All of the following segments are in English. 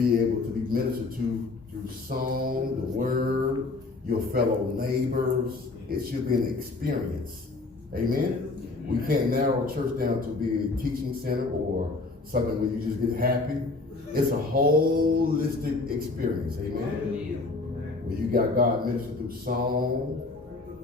be able to be ministered to through song, the word, your fellow neighbors. It should be an experience. Amen? We can't narrow church down to be a teaching center or something where you just get happy. It's a holistic experience. Amen? Where you got God ministered through song,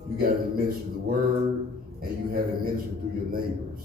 you got Him ministered the word, and you have Him ministered through your neighbors.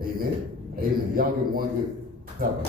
Amen? Amen. Y'all give one good clap.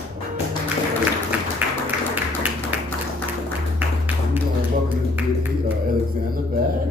We're going to welcome Miss Dicc, Alexander back.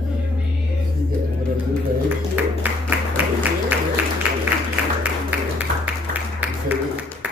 She got whatever new baby.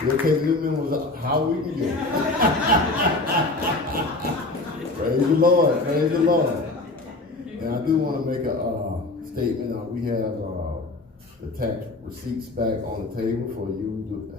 We'll take new members up how we can get. Praise the Lord. Praise the Lord. And I do want to make a statement. We have the tax receipts back on the table for you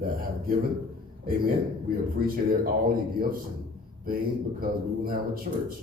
that have given. Amen. We appreciate all your gifts and things because we will have a church.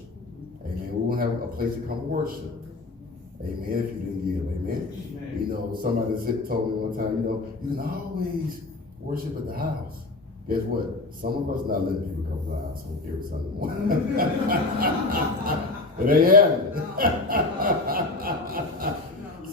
Amen. We will have a place to come worship. Amen. If you didn't give. Amen. You know, somebody told me one time, you can always worship at the house. Guess what? Some of us not letting people come to the house on every Sunday morning. It ain't happening.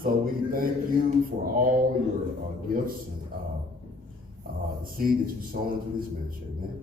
So we thank you for all your gifts and the seed that you sown into this ministry. Amen.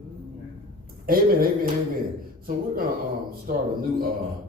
Amen. Amen. Amen. So we're gonna start a new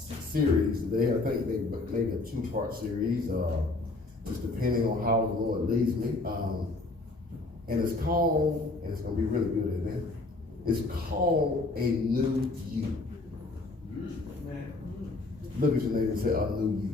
series today. I think maybe a 2-part series, just depending on how the Lord leads me. And it's called, and it's going to be really good, amen? It's called A New You. Look at your neighbor and say, A New You.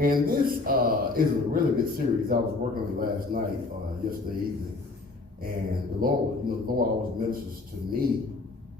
And this is a really good series. I was working on it last night, yesterday evening. And the Lord, the Lord always ministers to me,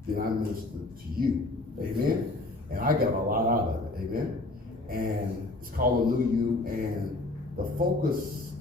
then I minister to you. Amen? And I got a lot out of it. Amen? And it's called A New You, and the focus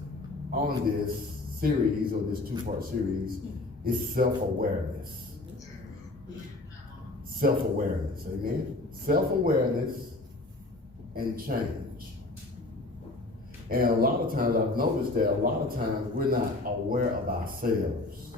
on this series, or this 2-part series, is self-awareness. Self-awareness, amen? Self-awareness and change. And a lot of times, I've noticed that a lot of times we're not aware of ourselves.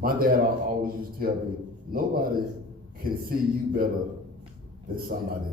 My dad always used to tell me, nobody can see you better than somebody else.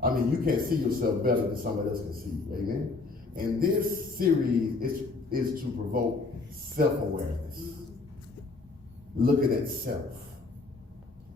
I mean, you can't see yourself better than somebody else can see you, amen? And this series is to provoke self-awareness, looking at self,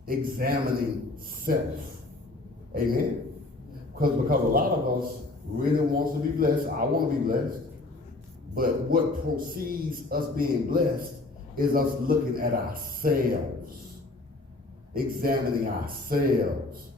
examining self, amen? Because a lot of us really wants to be blessed. I want to be blessed. But what precedes us being blessed is us looking at ourselves, examining ourselves.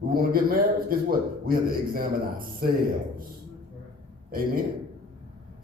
We want to get married? Guess what? We have to examine ourselves. Amen?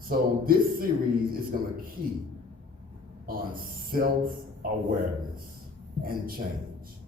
So this series is going to key on self-awareness and change.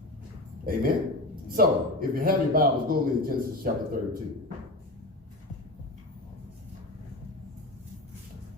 Amen? So, if you have your Bibles, go to Genesis chapter 32.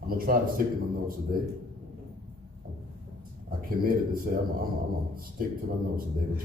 I'm going to try to stick to my notes today. I committed to say I'm going to stick to my notes today, but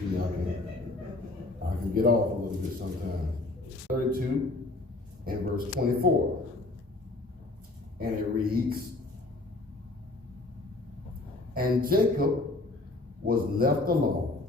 I can get off a little bit sometimes. 32 and verse 24. And it reads, And Jacob was left alone,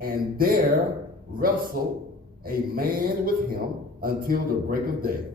and there wrestled a man with him until the break of day.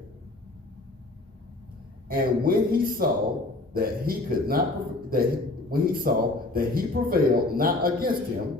And when he saw that he prevailed not against him,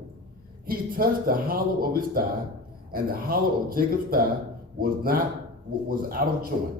he touched the hollow of his thigh, and the hollow of Jacob's thigh was out of joint,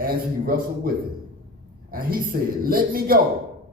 as he wrestled with it. And he said, Let me go,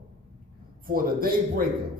for the day breaketh.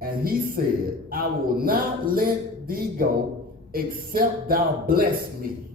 And he said, I will not let thee go, except thou bless me.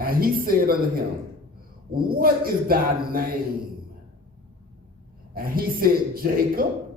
And he said unto him, What is thy name? And he said, Jacob.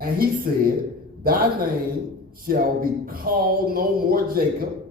And he said, Thy name shall be called no more Jacob,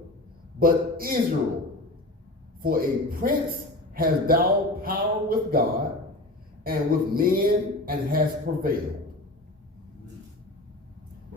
but Israel. For a prince hast thou power with God and with men, and hast prevailed.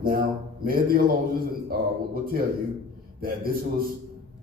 Now, many theologians will tell you that this was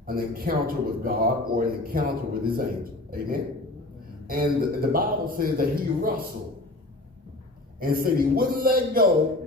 an encounter with God or an encounter with his angel. Amen. And the Bible says that he wrestled and said he wouldn't let go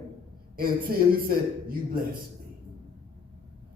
until he said, you bless me.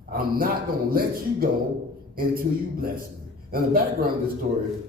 I'm not going to let you go until you bless me. Now, the background of this story,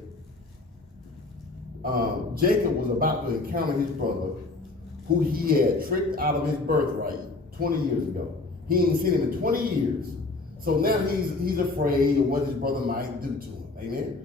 Jacob was about to encounter his brother who he had tricked out of his birthright 20 years ago. He ain't seen him in 20 years. So now he's afraid of what his brother might do to him. Amen?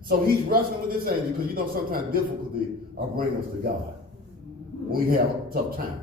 So he's wrestling with this angel because you know sometimes difficulty will bring us to God. When we have tough times,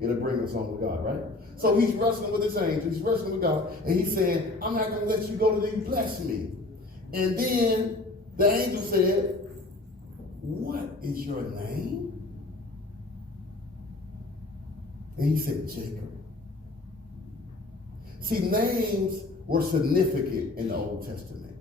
it'll bring us on to God, right? So he's wrestling with this angel. He's wrestling with God. And he's saying, I'm not going to let you go till you bless me. And then the angel said, what is your name? And he said, Jacob. See, names were significant in the Old Testament.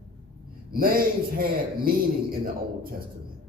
Names had meaning in the Old Testament.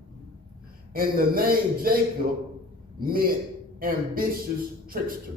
And the name Jacob meant ambitious trickster.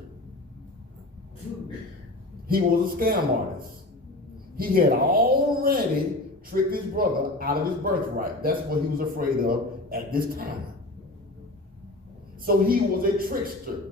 He was a scam artist. He had already tricked his brother out of his birthright. That's what he was afraid of at this time. So he was a trickster.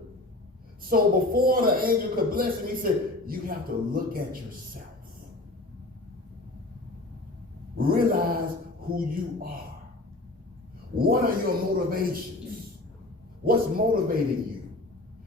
So before the angel could bless him, he said, you have to look at yourself. Realize who you are. What are your motivations? What's motivating you?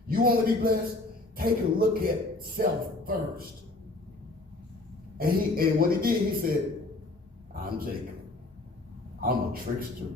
You want to be blessed? Take a look at self first. And what he did, he said, I'm Jacob. I'm a trickster.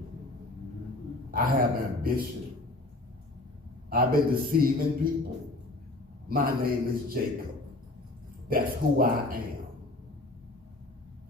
I have ambition. I've been deceiving people. My name is Jacob. That's who I am.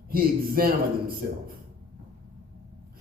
He examined himself.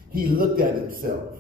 He looked at himself.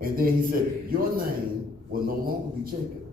And then he said, your name will no longer be Jacob.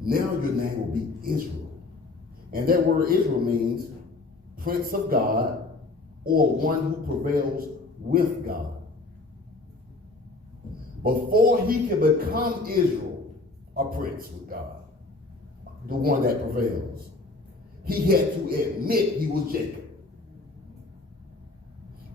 Now your name will be Israel. And that word Israel means Prince of God or one who prevails with God. Before he could become Israel, a prince with God, the one that prevails, he had to admit he was Jacob.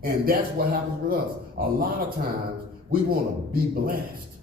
And that's what happens with us. A lot of times we want to be blessed,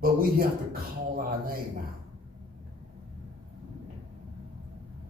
but we have to call our name out.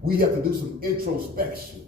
We have to do some introspection.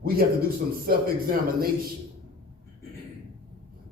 We have to do some self-examination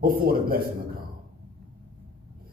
before the blessing will come.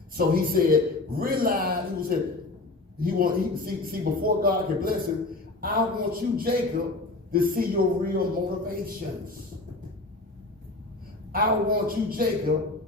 So he said, realize, see, before God can bless him, I want you, Jacob, to see your real motivations. I want you, Jacob,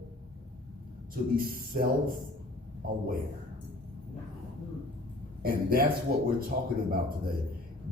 to be self-aware. And that's what we're talking about today.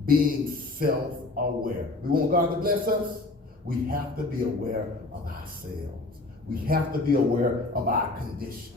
Being self-aware. We want God to bless us. We have to be aware of ourselves. We have to be aware of our condition.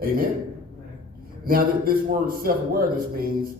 Amen? Now, this word self-awareness means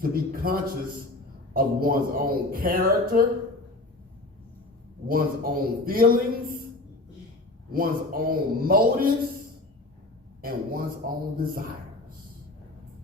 to be conscious of one's own character, one's own feelings, one's own motives, and one's own desires.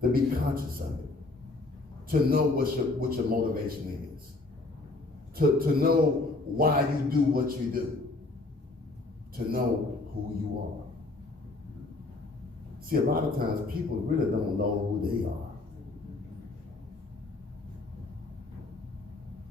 To be conscious of it. To know what your motivation is. To know why you do what you do. To know who you are. See, a lot of times people really don't know who they are.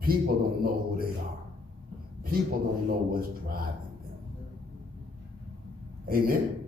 People don't know who they are. People don't know what's driving them. Amen?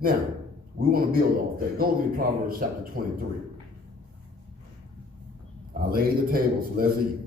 Now, we want to build off that. Go with me to Proverbs chapter 23. I laid the table, so let's eat.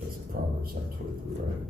That's Proverbs chapter 23, right?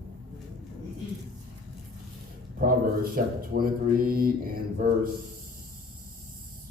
Proverbs chapter 23 and verse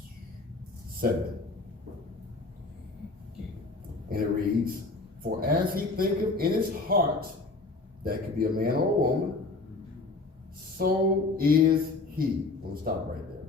7. And it reads, for as he thinketh in his heart, that could be a man or a woman, so is he. We'll stop right there.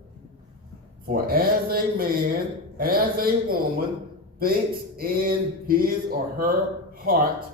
For as a man, as a woman thinks in his or her heart,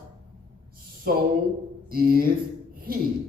so is he.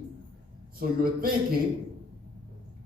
So your thinking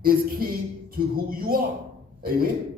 is key to who you are. Amen?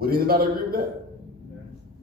Would anybody agree with that?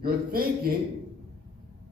Your thinking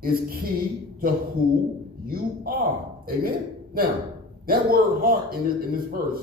is key to who you are. Amen? Now, that word heart in this verse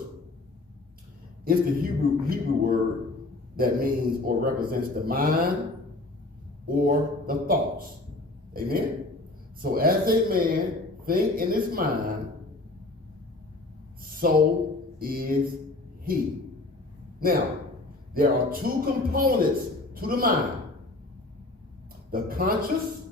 is the Hebrew word that means or represents the mind or the thoughts. Amen? So as a man think in his mind, so is he. Now, there are two components to the mind: the conscious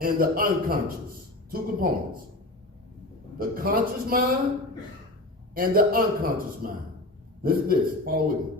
and the unconscious. Two components: the conscious mind and the unconscious mind. Listen to this, follow with me.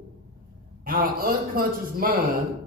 Our unconscious mind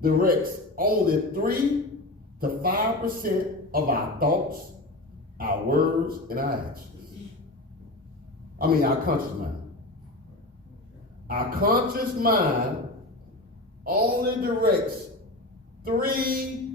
directs only 3 to 5% of our thoughts, our words, and our actions. Our conscious mind. Our conscious mind only directs 3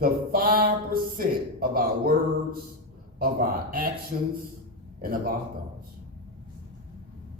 to 5% of our words, of our actions, and of our thoughts.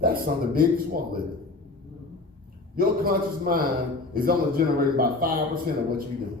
That's something big to swallow, isn't it? Your conscious mind is only generating about 5% of what you do.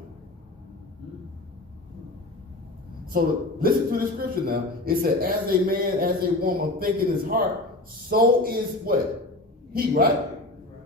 So listen to the scripture now. It said, as a man, as a woman think in his heart, so is what? He, right?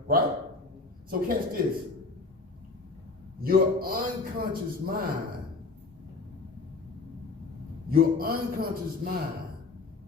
Right? So catch this. Your unconscious mind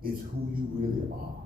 is who you really are.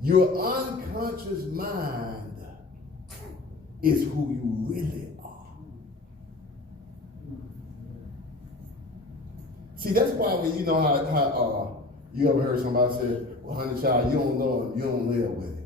Your unconscious mind is who you really are. See, that's why when you know how you ever heard somebody say, well, honey child, you don't know him, you don't live with him.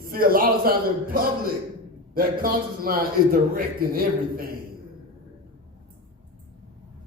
See, a lot of times in public, that conscious mind is directing everything.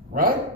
Right?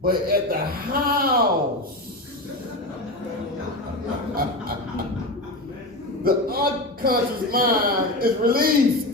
But at the house, the unconscious mind is released.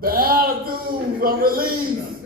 The attitudes are released.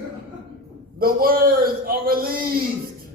The words are released.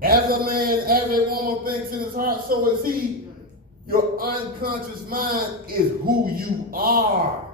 As a man, as a woman thinks in his heart, so is he. Your unconscious mind is who you are.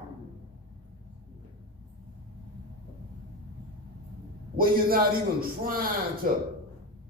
When you're not even trying to,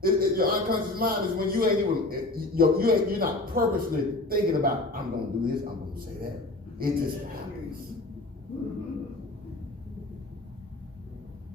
your unconscious mind is when you ain't even, you're not purposely thinking about, I'm going to do this, I'm going to say that. It just happens.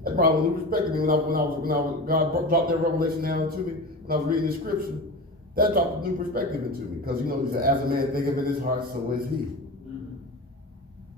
That brought a new perspective to me when God dropped that revelation down to me when I was reading the scripture. That dropped a new perspective into me because he said, as a man thinketh in his heart, so is he.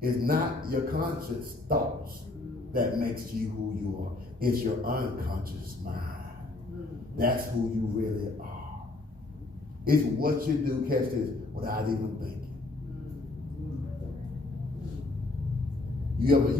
It's not your conscious thoughts that makes you who you are. It's your unconscious mind. That's who you really are. It's what you do, catch this, without even thinking. You ever,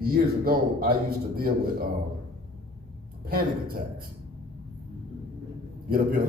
years ago, I used to deal with panic attacks. Get up here,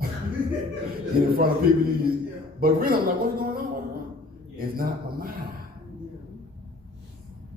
get in front of people. But really, I'm like, what's going on? It's not my mind.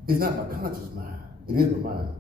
It's not my conscious mind. It is my mind.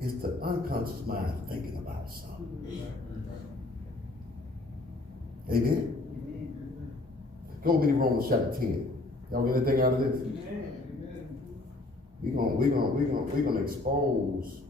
It's the unconscious mind thinking about something. Amen? Go with me to Romans chapter 10. Y'all get anything out of this? We're gonna expose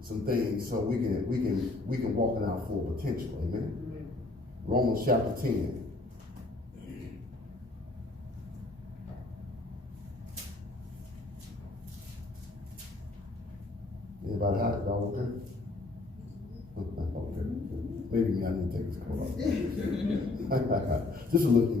some things so we can walk in our full potential. Amen? Romans chapter 10. Anybody hot? Y'all okay? Okay. Maybe I need to take this coat off. Just a little.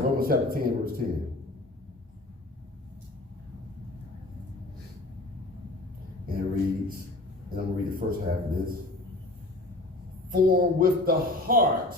Romans chapter 10, verse 10. And it reads, and I'm going to read the first half of this. For with the heart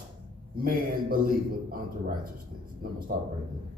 man believeth unto righteousness. And I'm going to stop right there.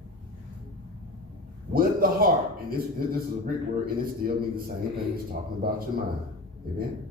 With the heart, and this is a Greek word, and it still means the same thing. It's talking about your mind. Amen?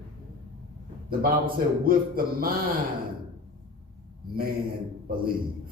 The Bible said, with the mind, man believe.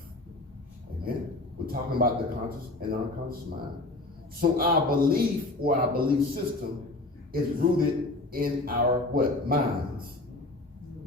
Amen? We're talking about the conscious and unconscious mind. So our belief or our belief system is rooted in our what? Minds.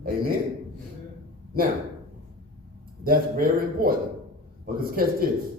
Amen? Now, that's very important because catch this.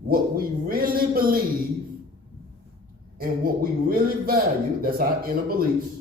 What we really believe and what we really value, that's our inner beliefs,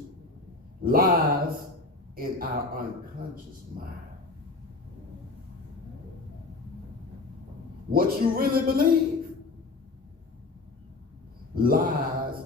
lies in our unconscious mind. What you really believe lies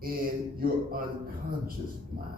in your unconscious mind.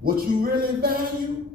What you really value,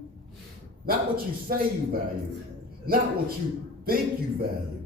not what you say you value, not what you think you value.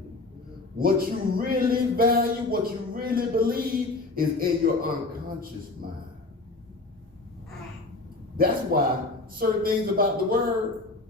What you really value, what you really believe is in your unconscious mind. That's why certain things about the word,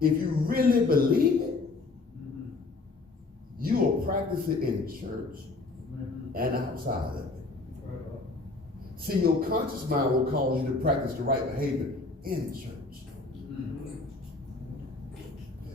if you really believe it, you will practice it in church and outside of it. See, your conscious mind will cause you to practice the right behavior in church.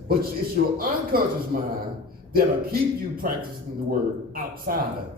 But it's your unconscious mind that'll keep you practicing the word outside of it.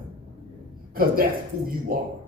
Because that's who you are.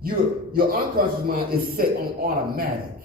Your unconscious mind is set on automatic.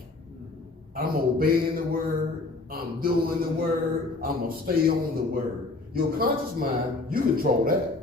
I'm obeying the word. I'm doing the word. I'm going to stay on the word. Your conscious mind, you control that.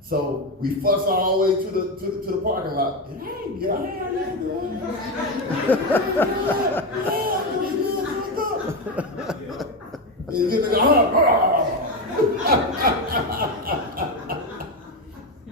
So we fuss all the way to the parking lot. Hey, you get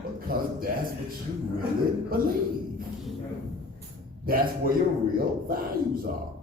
because that's what you really believe. That's where your real values are.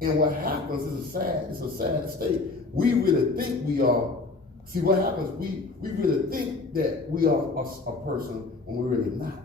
And what happens is a sad state. We really think we are. See what happens? We really think that we are a person when we're really not.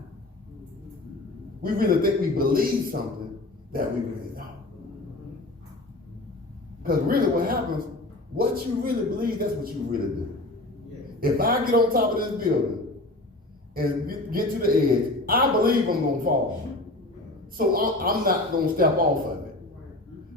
We really think we believe something that we really don't. Because really what happens, what you really believe, that's what you really do. If I get on top of this building and get to the edge, I believe I'm going to fall. So I'm not going to step off of it.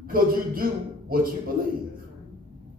Because you do what you believe.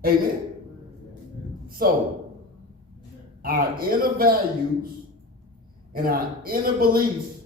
Amen? So, our inner values and our inner beliefs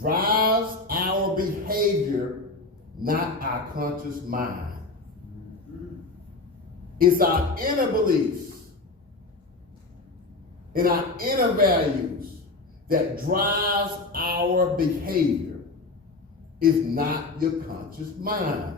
drives our behavior, not our conscious mind. It's our inner beliefs and our inner values that drives our behavior. It's not your conscious mind.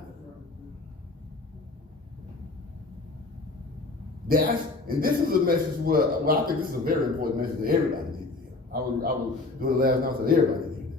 And this is a message where, I think this is a very important message that everybody needs to hear. I was doing it last night, so everybody needs it.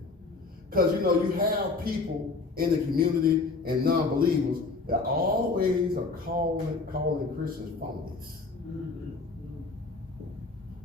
Because, you have people in the community and non-believers that always are calling Christians phonies.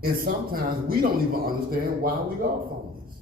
And sometimes we don't even understand why we are phonies.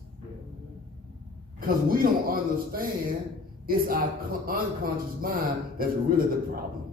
Because we don't understand it's our unconscious mind that's really the problem.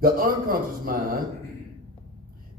The unconscious mind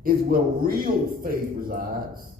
is where real faith resides,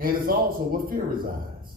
and it's also where fear resides.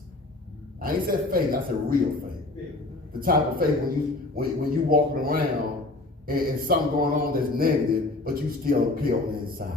I ain't said faith, I said real faith. The type of faith when you walking around and something going on that's negative, but you still okay on the inside.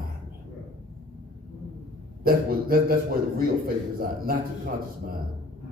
That's where the real faith resides, not your conscious mind.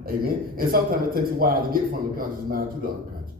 Amen. And sometimes it takes a while to get from the conscious mind to the unconscious,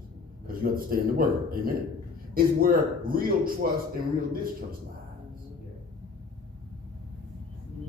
because you have to stay in the word. Amen. It's where real trust and real distrust lies.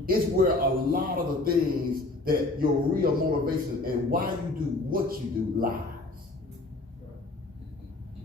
It's where a lot of the things that your real motivation and why you do what you do lies.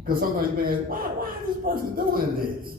Because sometimes you may ask, why is this person doing this?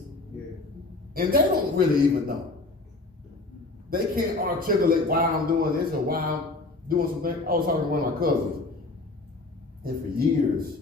And they don't really even know. They can't articulate why I'm doing this or why I'm doing something. I was talking to one of my cousins, and for years,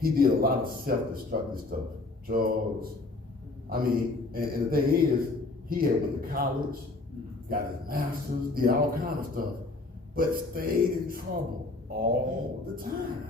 he did a lot of self-destructive stuff, drugs. I mean, and the thing is, he had went to college, got his master's, did all kind of stuff, but stayed in trouble all the time.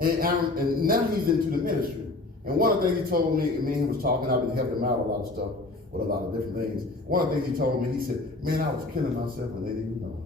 And now he's into the ministry. And one of the things he told me, he was talking, I've been helping him out a lot of stuff with a lot of different things. One of the things he told me, he said, man, I was killing myself and they didn't even know it.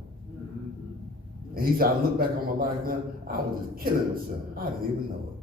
And he said, I look back on my life now, I was just killing myself. I didn't even know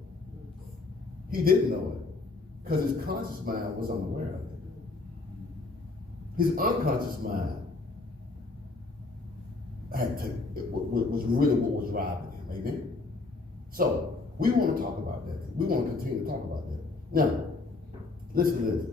He didn't know it because his conscious mind was unaware of it. His unconscious mind was really what was driving him. Amen? So, we want to talk about that. We want to continue to talk about that. Now, listen to this.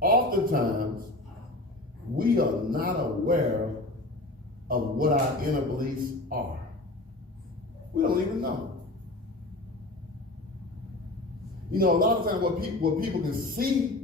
Oftentimes, we are not aware of what our inner beliefs are. We don't even know. You know, a lot of times what people can see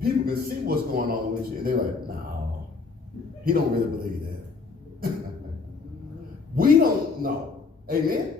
what's going on with you, and they're like, no, he don't really believe that. We don't know. Amen?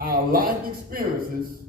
Our life experiences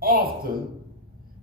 often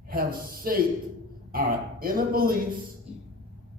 have shaped our inner beliefs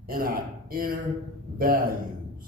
and our inner values.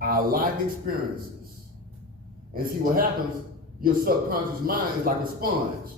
Our life experiences. And see what happens, your subconscious mind is like a sponge.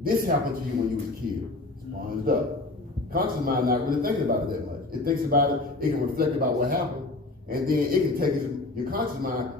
This happened to you when you was a kid. Sponged up. Conscious mind not really thinking about it that much. It thinks about it, it can reflect about what happened, and then it can take your conscious mind,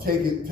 takes its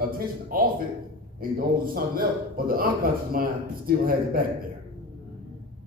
attention off it and goes to something else, but the unconscious mind still has it back there.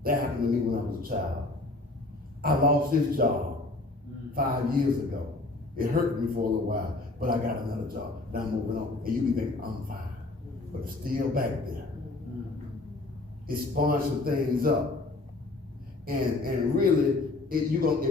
That happened to me when I was a child. I lost this job 5 years ago. It hurt me for a little while, but I got another job. Now I'm moving on. And you be thinking, I'm fine. But it's still back there. It spawns some things up. And really, if you don't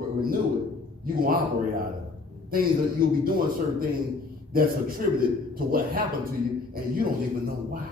renew it, you're going to operate out of it. Things that you'll be doing certain things that's attributed to what happened to you, and you don't even know why.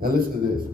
Now listen to this.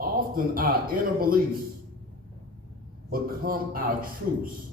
Often our inner beliefs become our truth.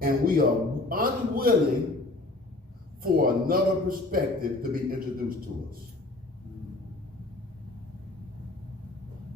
And we are unwilling for another perspective to be introduced to us.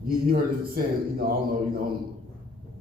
You heard this saying, I don't know,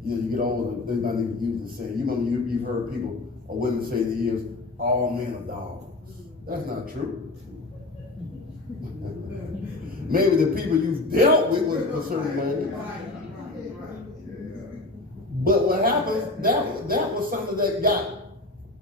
you get older, they're not even using the saying. You remember you've heard people or women say the years, all men are dogs. That's not true. Maybe the people you've dealt with was a certain way. But what happens, that was something that got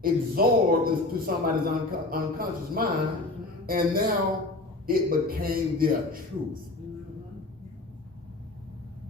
absorbed into somebody's unconscious mind, and now it became their truth.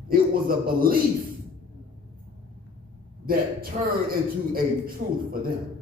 It was a belief that turned into a truth for them.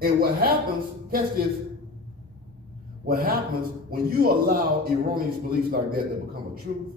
And what happens, catch this, what happens when you allow erroneous beliefs like that to become a truth,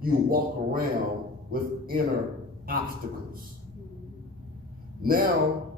you walk around with inner obstacles. Now,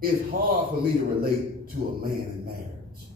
it's hard for me to relate to a man in marriage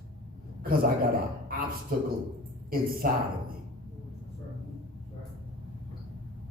because I got an obstacle inside of me.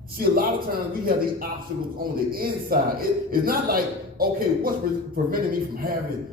See, a lot of times we have these obstacles on the inside. It's not like, okay, what's preventing me from having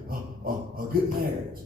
a good marriage?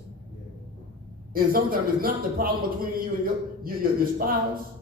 And sometimes it's not the problem between you and your spouse.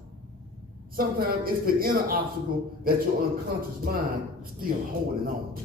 Sometimes it's the inner obstacle that your unconscious mind is still holding on to.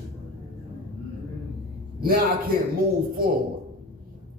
Now I can't move forward.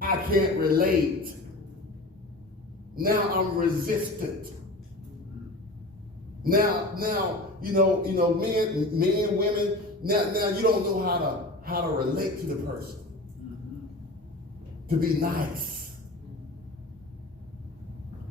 I can't relate. Now I'm resistant. Now, men, women, now you don't know how to relate to the person. To be nice.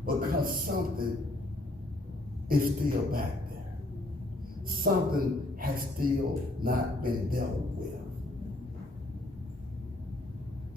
Because something is still back there. Something has still not been dealt with.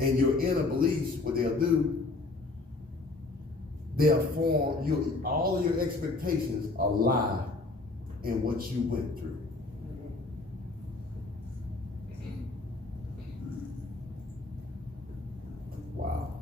And your inner beliefs, what they'll do, they'll form all of your expectations are lie in what you went through. Wow.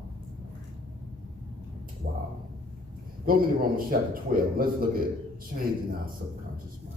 Go with me to Romans chapter 12. Let's look at changing our subconscious mind.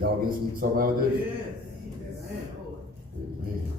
Y'all getting some out of this? Yes. Amen.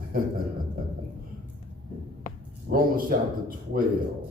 Romans chapter 12.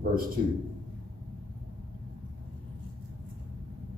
Verse 2.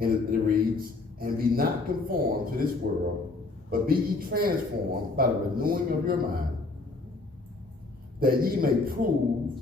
And it reads, and be not conformed to this world, but be ye transformed by the renewing of your mind, that ye may prove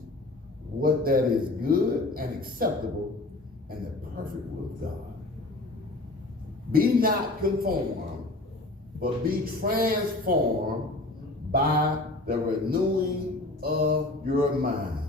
what that is good and acceptable and the perfect will of God. Be not conformed, but be transformed by the renewing of your mind.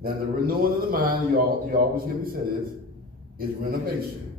Now, the renewing of the mind, you always hear me say this, is renovation.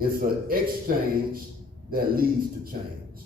It's an exchange that leads to change.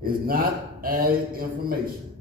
It's not adding information.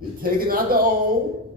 You're taking out the old,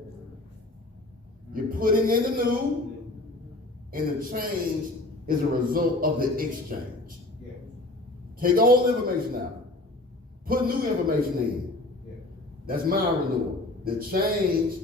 you're putting in the new, and the change is a result of the exchange. Take old information out, put new information in. That's mind renewal. The change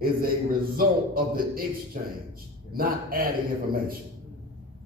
is a result of the exchange, not adding information.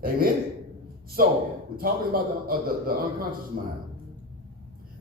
Amen? So, we're talking about the unconscious mind.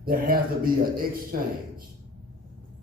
There has to be an exchange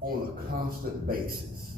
on a constant basis.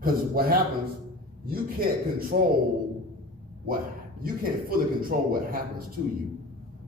Because what happens, you can't fully control what happens to you,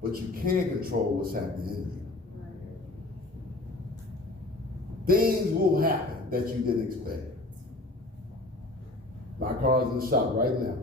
but you can control what's happening in you. Things will happen that you didn't expect. My car's in the shop right now.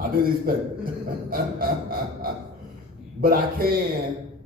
I didn't expect it. But I can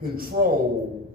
control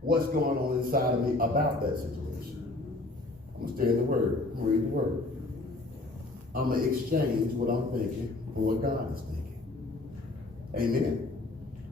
what's going on inside of me about that situation. I'm going to stay in the Word. I'm going to read the Word. I'm going to exchange what I'm thinking for what God is thinking. Amen.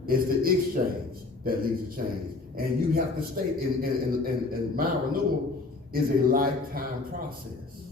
It's the exchange that leads to change. And you have to stay in mind renewal is a lifetime process.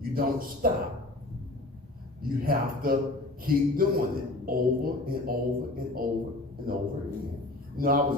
You don't stop. You have to keep doing it over and over and over and over again. You know, I was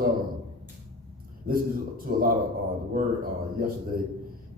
listening to a lot of the Word yesterday,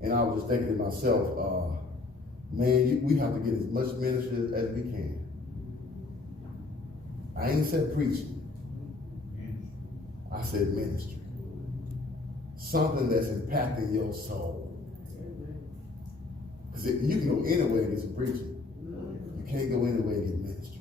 and I was just thinking to myself, man, we have to get as much ministry as we can. I ain't said preaching. I said ministry. Something that's impacting your soul. Because you can go anywhere and get some preaching. You can't go anywhere and get ministry.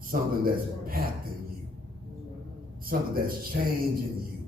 Something that's impacting you. Something that's changing you.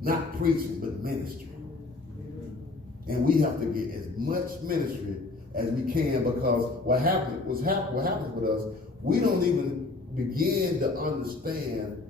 Not preaching, but ministry. And we have to get as much ministry as we can, because what happens with us, we don't even begin to understand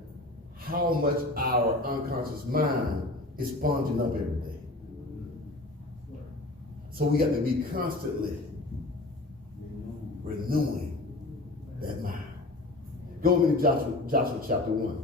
how much our unconscious mind is sponging up every day. So we got to be constantly renewing that mind. Go with me to Joshua chapter 1.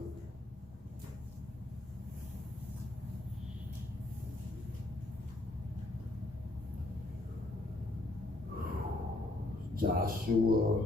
Joshua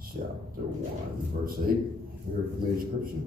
chapter 1, verse 8. Very familiar scripture.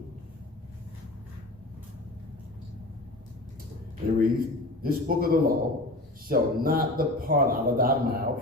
It reads, this book of the law shall not depart out of thy mouth,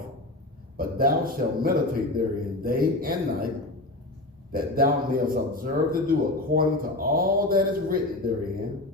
but thou shalt meditate therein day and night, that thou mayest observe to do according to all that is written therein.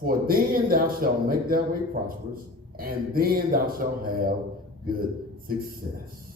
For then thou shalt make thy way prosperous, and then thou shalt have good success.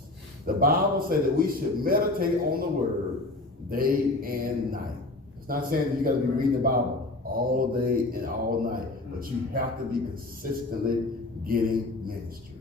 The Bible says that we should meditate on the word day and night. It's not saying that you got to be reading the Bible all day and all night, but you have to be consistently getting ministry.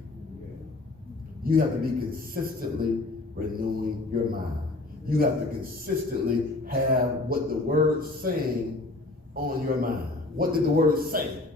You have to be consistently renewing your mind. You have to consistently have what the word's saying on your mind. What did the word say?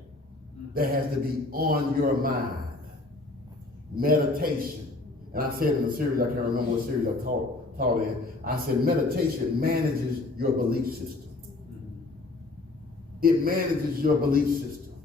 That has to be on your mind. Meditation. And I said in the series, I can't remember what series I taught in, I said meditation manages your belief system. It manages your belief system.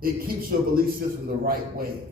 It keeps your belief system the right way.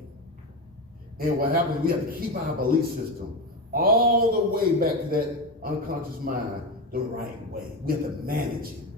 And what happens, we have to keep our belief system all the way back to that unconscious mind the right way. We have to manage it.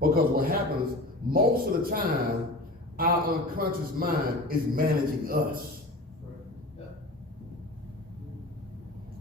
Because what happens, most of the time, our unconscious mind is managing us.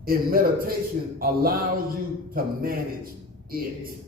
And meditation allows you to manage it.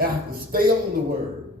I have to stay on the word.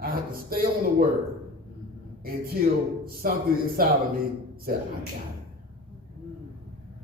I have to stay on the word until something inside of me said, I got it.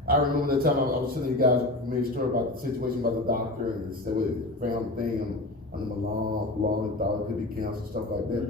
I remember that time I was telling you guys a story about the situation about the doctor and they found the thing under my lung and thought it could be cancer, stuff like that.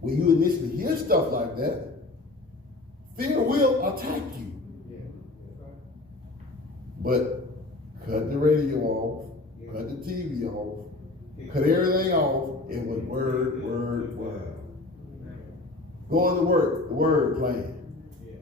When you initially hear stuff like that, fear will attack you. But cut the radio off, cut the TV off, cut everything off. It was word. Going to work, the word playing.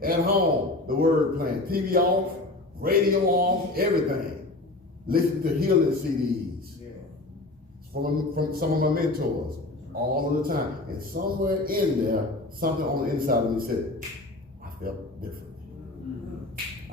At home, the word playing. TV off, radio off, everything. Listen to healing CDs from some of my mentors all of the time. And somewhere in there, something on the inside of me said, I felt different.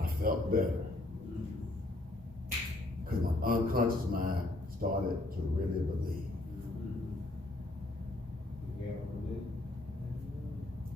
I felt better. Because my unconscious mind started to really believe.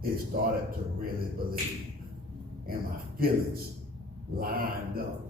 It started to really believe. And my feelings lined up.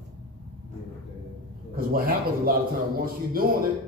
Because what happens a lot of times, once you're doing it,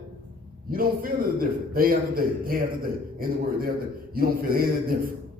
you don't feel any different. Day after day, day after day. In the word, day after day. You don't feel any different.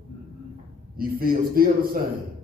You feel still the same.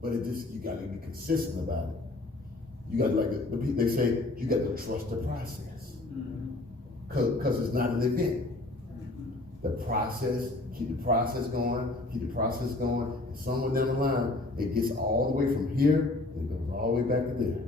But you got to be consistent about it. You got to, like they say, you got to trust the process. Because it's not an event. The process, keep the process going, and somewhere down the line, it gets all the way from here, and it goes all the way back to there.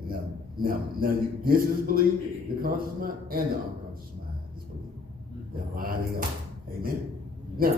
And now this is belief, the conscious mind, and the unconscious mind is belief. They're lining up. Amen? Now,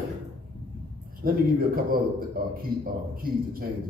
let me give you a couple of keys to change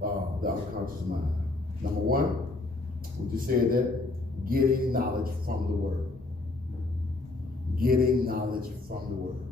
the unconscious mind. Number one, we just said that, getting knowledge from the word. Getting knowledge from the word.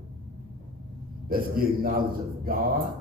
That's getting knowledge of God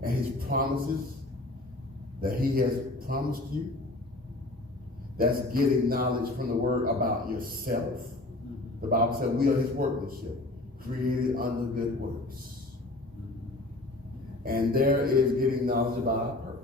and his promises that he has promised you. That's getting knowledge from the word about yourself. The Bible said we are his workmanship, created unto good works. And there is getting knowledge about our purpose.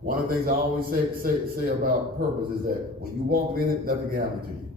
One of the things I always say about purpose is that when you walk in it, nothing can happen to you.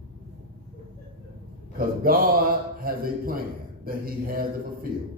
Because God has a plan that he has to fulfill.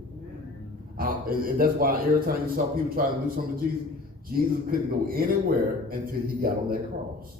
And that's why every time you saw people try to do something to Jesus, Jesus couldn't go anywhere until he got on that cross.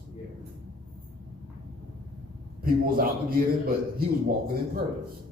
People was out to get him, but he was walking in purpose.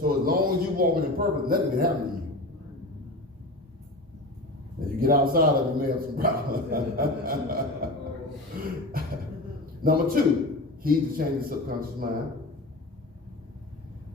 So as long as you're walking in purpose, nothing can happen to you. And you get outside of it, you may have some problems. Number two, key to change the subconscious mind.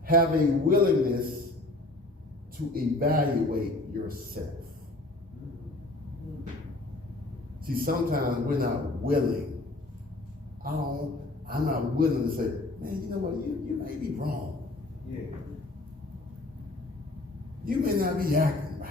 Have a willingness to evaluate yourself. See, sometimes we're not willing. I'm not willing to say, man, you know what, you may be wrong. Yeah. You may not be acting right.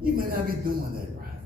You may not be doing that right.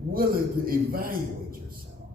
Willing to evaluate yourself.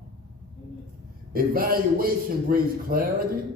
Evaluation brings clarity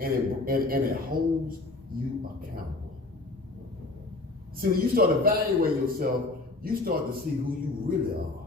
and it holds you accountable. See, when you start evaluating yourself, you start to see who you really are.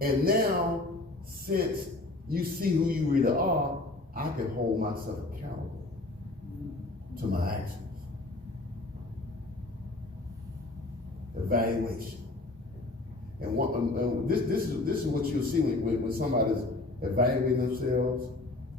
And now, since you see who you really are, I can hold myself accountable to my actions. Evaluation. And this is what you'll see when somebody's evaluating themselves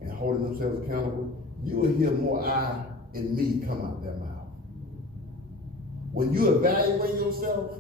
and holding themselves accountable. You will hear more I and me come out their mouth. When you evaluate yourself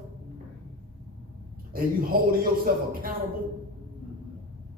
and you holding yourself accountable,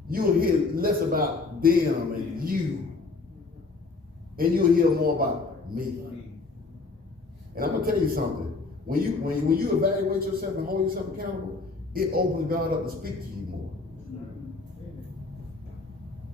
you will hear less about them and you, and you will hear more about me. And I'm gonna tell you something. When you evaluate yourself and hold yourself accountable, it opens God up to speak to you more.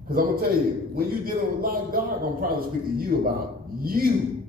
Because I'm gonna tell you, when you're dealing with life, God gonna probably speak to you about you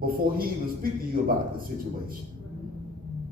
before he even speak to you about the situation.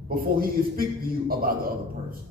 Before he even speak to you about the other person.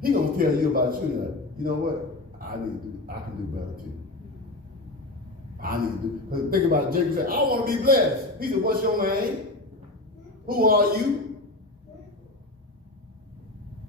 He gonna tell you about you, like, you know what? I can do better too. Because think about it, Jacob said, I want to be blessed. He said, what's your name? Who are you?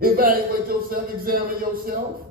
Evaluate yourself, examine yourself.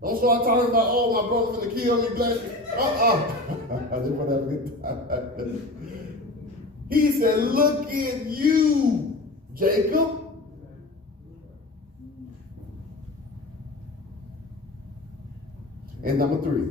Don't start talking about, oh, my brother finna kill me, bless you. I didn't want to have a good time. He said, look at you, Jacob. And number 3,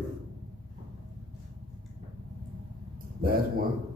last one,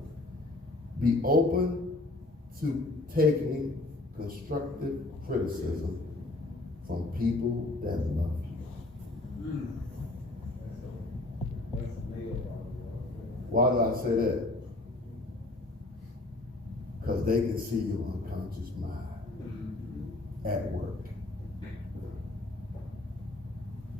be open to taking constructive criticism from people that love you. Why do I say that? Because they can see your unconscious mind at work.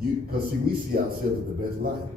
Because see, we see ourselves in the best light,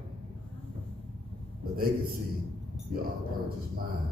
but they can see your unconscious mind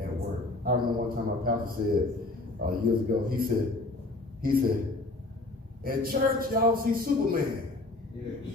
at work. I remember one time my pastor said, years ago, he said, at church, y'all see Superman. Yes.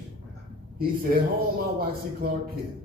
He said, at home, my wife see Clark Kent.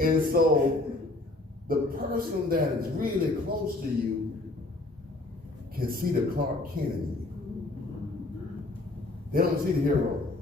And so, the person that is really close to you can see the Clark Kent in you. They don't see the hero.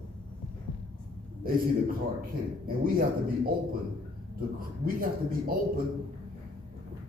They see the Clark Kent. And we have to be open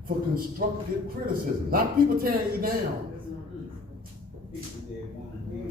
for constructive criticism. Not people tearing you down.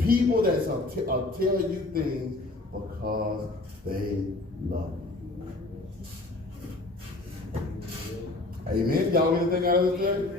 People that are telling you things because they love you. Amen. Y'all anything out of this?